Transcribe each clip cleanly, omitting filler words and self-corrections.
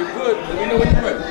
You're good. Let me know when you're ready.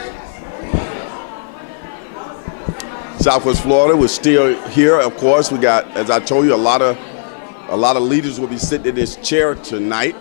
Southwest Florida, we're still here. Of course, we got, as I told you, a lot of leaders will be sitting in this chair tonight.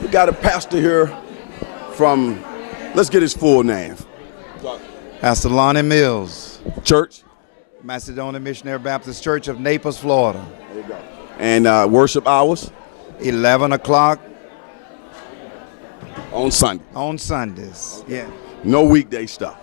We got a pastor here from, let's get his full name. Pastor Lonnie Mills. Church? Macedonia Missionary Baptist Church of Naples, Florida. There you go. And worship hours? 11 o'clock. On Sunday? On Sundays, yeah. No weekday stuff?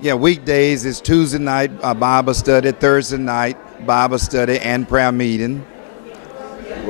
Yeah, weekdays is Tuesday night Bible study, Thursday night Bible study and prayer meeting.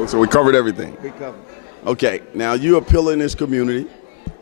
So we covered everything? We covered. Okay, now you're a pillar in this community.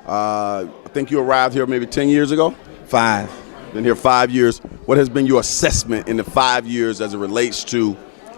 I think you arrived here maybe 10 years ago? 5. Been here 5 years. What has been your assessment in the 5 years as it relates to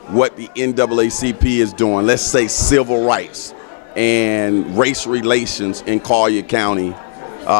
what the NAACP is doing? Let's say civil rights and race relations in Collier County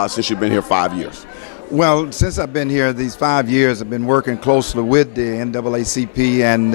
since you've been here 5 years. Well, since I've been here these 5 years, I've been working closely with the NAACP and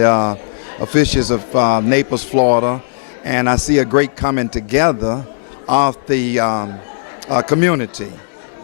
officials of Naples, Florida, and I see a great coming together of the community.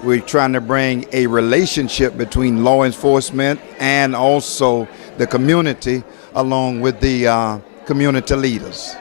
We're trying to bring a relationship between law enforcement and also the community along with the community leaders.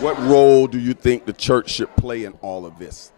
What role do you think the church should play in all of this?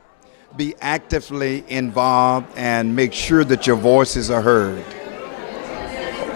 Be actively involved and make sure that your voices are heard.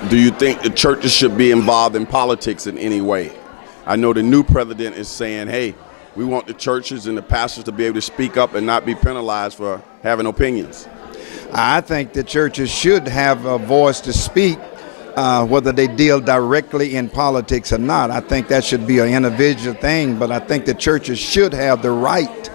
Do you think the churches should be involved in politics in any way? I know the new president is saying, hey, we want the churches and the pastors to be able to speak up and not be penalized for having opinions. I think the churches should have a voice to speak, whether they deal directly in politics or not. I think that should be an individual thing, but I think the churches should have the right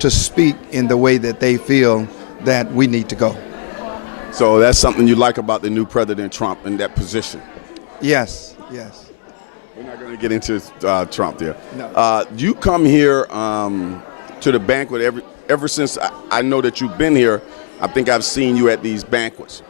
to speak in the way that they feel that we need to go. So that's something you like about the new President Trump in that position? Yes, yes. We're not going to get into Trump there. No. You come here to the banquet ever since I know that you've been here. I think I've seen you at these banquets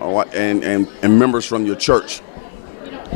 and members from your church.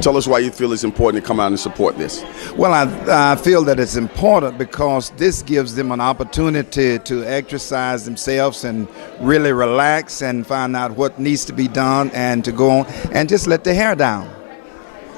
Tell us why you feel it's important to come out and support this. Well, I feel that it's important because this gives them an opportunity to exercise themselves and really relax and find out what needs to be done and to go on and just let their hair down.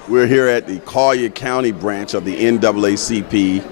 We're here at the Collier County branch of the NAACP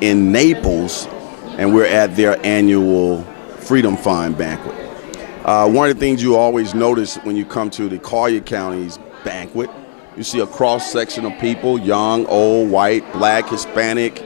in Naples, and we're at their annual Freedom Fund banquet. One of the things you always notice when you come to the Collier County's banquet, you see a cross-section of people, young, old, white, black, Hispanic,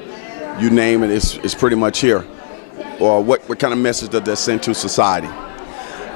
you name it, it's pretty much here. Or what kind of message does that send to society?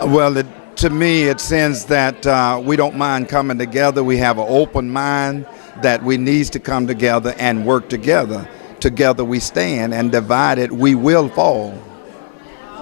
Well, to me, it sends that we don't mind coming together. We have an open mind that we need to come together and work together. Together we stand, and divided we will fall.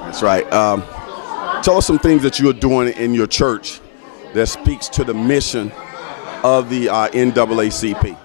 That's right. Tell us some things that you're doing in your church that speaks to the mission of the NAACP.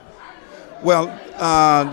Well,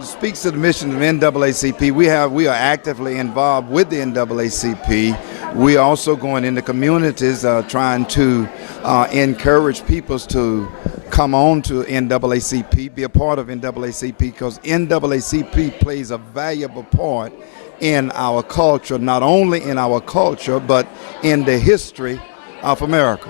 speaks to the mission of NAACP. We are actively involved with the NAACP. We are also going into communities trying to encourage people to come on to NAACP, be a part of NAACP, because NAACP plays a valuable part in our culture, not only in our culture, but in the history of America.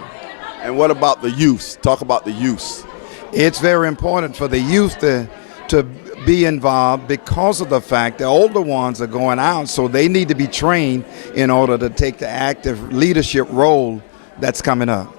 And what about the youth? Talk about the youth. It's very important for the youth to be involved because of the fact the older ones are going out, so they need to be trained in order to take the active leadership role that's coming up.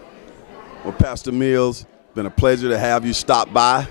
Well, Pastor Mills, it's been a pleasure to have you stop by.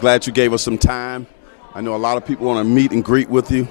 Glad you gave us some time. I know a lot of people want to meet and greet with you,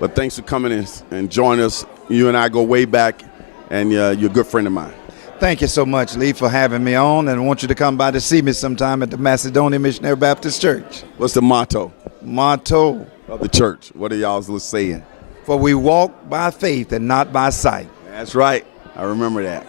but thanks for coming and joining us. You and I go way back, and you're a good friend of mine. Thank you so much, Lee, for having me on, and I want you to come by to see me sometime at the Macedonia Missionary Baptist Church. What's the motto? Motto of the church. What are y'all saying? For we walk by faith and not by sight. That's right. I remember that.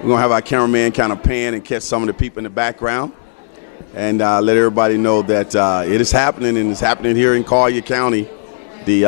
We're going to have our cameraman kind of pan and catch some of the people in the background and let everybody know that it is happening, and it's happening here in Collier County, the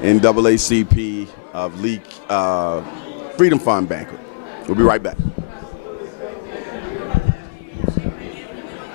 NAACP of League Freedom Fund banquet. We'll be right back.